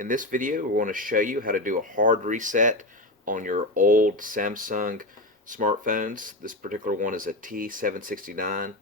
In this video, we want to show you how to do a hard reset on your old Samsung smartphones. This particular one is a T769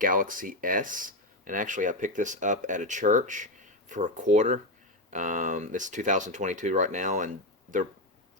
Galaxy S, and actually I picked this up at a church for a quarter. This is 2022 right now, and they're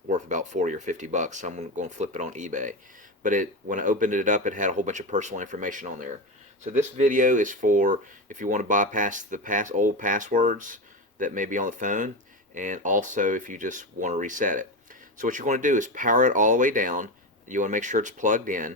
worth about 40 or 50 bucks, so I'm going to flip it on eBay. But when I opened it up, it had a whole bunch of personal information on there. So this video is for if you want to bypass the old passwords that may be on the phone, and also if you just want to reset it. So what you're going to do is power it all the way down. You want to make sure it's plugged in,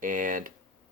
and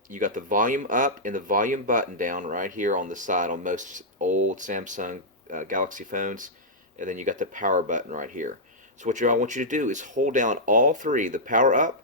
you got the volume up and the volume button down right here on the side on most old Samsung Galaxy phones, and then you got the power button right here. So what I want you to do is hold down all three, the power up,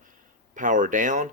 power down,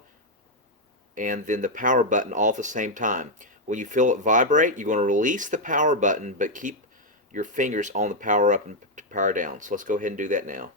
and then the power button all at the same time. When you feel it vibrate, you're going to release the power button, but keep your fingers on the power up and power down. So let's go ahead and do that now.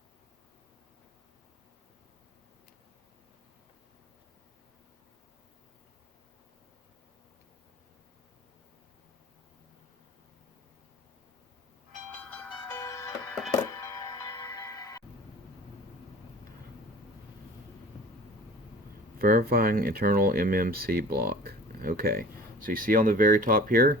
Verifying internal MMC block. Okay, so you see on the very top here,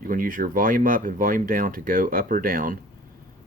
you're going to use your volume up and volume down to go up or down.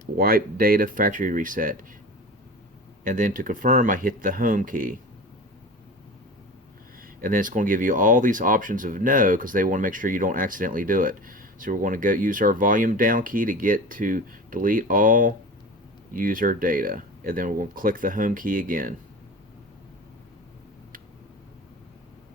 Wipe data factory reset. And then to confirm, I hit the home key. And then it's going to give you all these options of no, because they want to make sure you don't accidentally do it. So we're going to go use our volume down key to get to delete all user data. And then we'll click the home key again.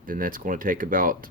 Then that's going to take about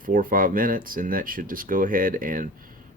4 or 5 minutes, and that should just go ahead and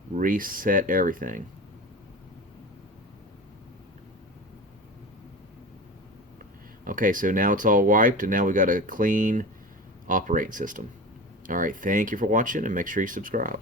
reset everything. Okay, so now it's all wiped, and now we got a clean operating system. Alright, thank you for watching, and make sure you subscribe.